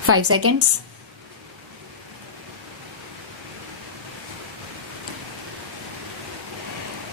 5 seconds.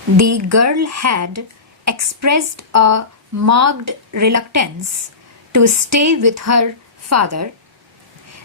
The girl had expressed a marked reluctance to stay with her father.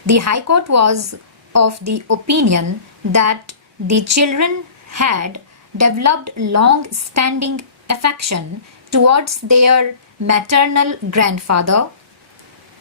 The High Court was of the opinion that the children had developed long-standing affection towards their maternal grandfather,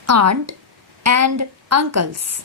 aunt, and uncles.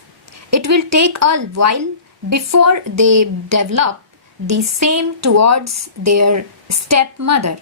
It will take a while before they develop the same towards their stepmother.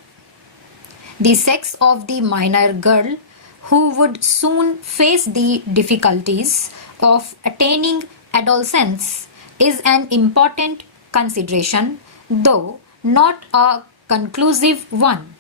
The sex of the minor girl, who would soon face the difficulties of attaining adolescence, is an important consideration, though not a conclusive one.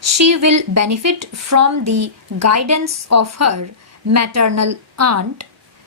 She will benefit from the guidance of her maternal aunt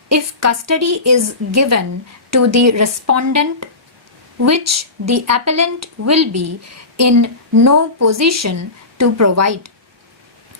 if custody is given to the respondent, which the appellant will be in no position to provide.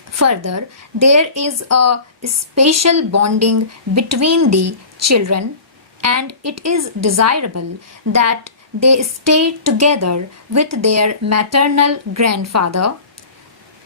Further, there is a special bonding between the children, and it is desirable that they stay together with their maternal grandfather,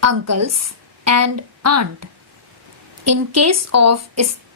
uncles, and aunt. In case of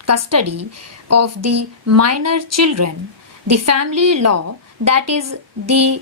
custody of the minor children, the family law, that is the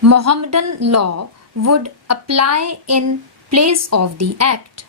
Mohammedan law, would apply in place of the Act.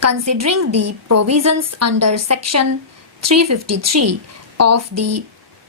Considering the provisions under Section 353 of the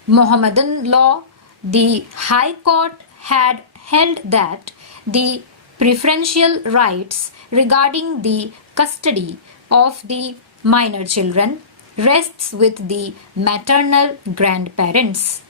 Mohammedan law, the High Court had held that the preferential rights regarding the custody of the minor children rests with the maternal grandparents.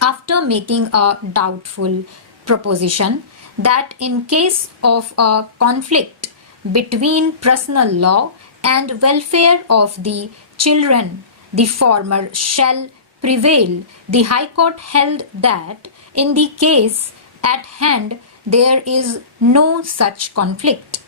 After making a doubtful proposition that in case of a conflict between personal law and welfare of the children, the former shall prevail, the High Court held that in the case at hand there is no such conflict.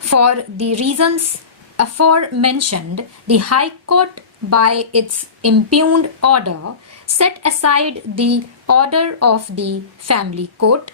For the reasons aforementioned, the High Court, by its impugned order, set aside the order of the Family Court,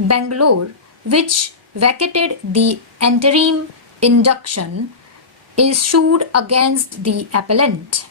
Bangalore, which vacated the interim injunction issued against the appellant.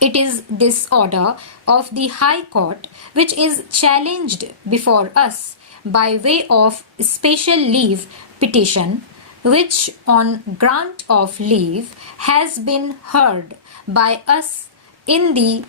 It is this order of the High Court which is challenged before us by way of special leave petition, which on grant of leave has been heard by us in the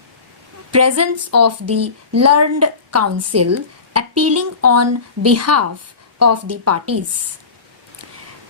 presence of the learned counsel appealing on behalf of the parties.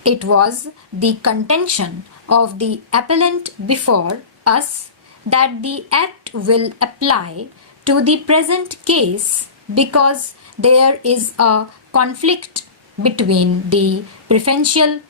It was the contention of the appellant before us that the Act will apply to the present case because there is a conflict between the preferential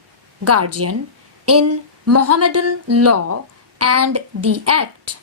guardian in Mohammedan law and the Act.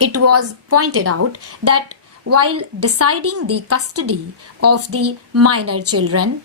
It was pointed out that while deciding the custody of the minor children,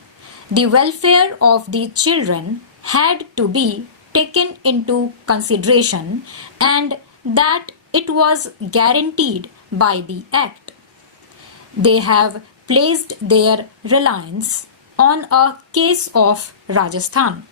the welfare of the children had to be taken into consideration and that it was guaranteed by the Act. They have placed their reliance on a case of Rajasthan.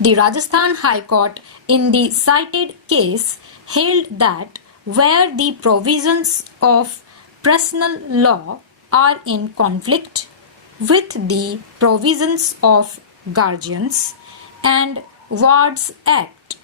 The Rajasthan High Court in the cited case held that where the provisions of personal law are in conflict with the provisions of Guardians and Wards Act,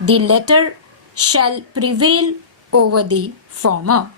the latter shall prevail over the former.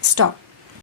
Stop.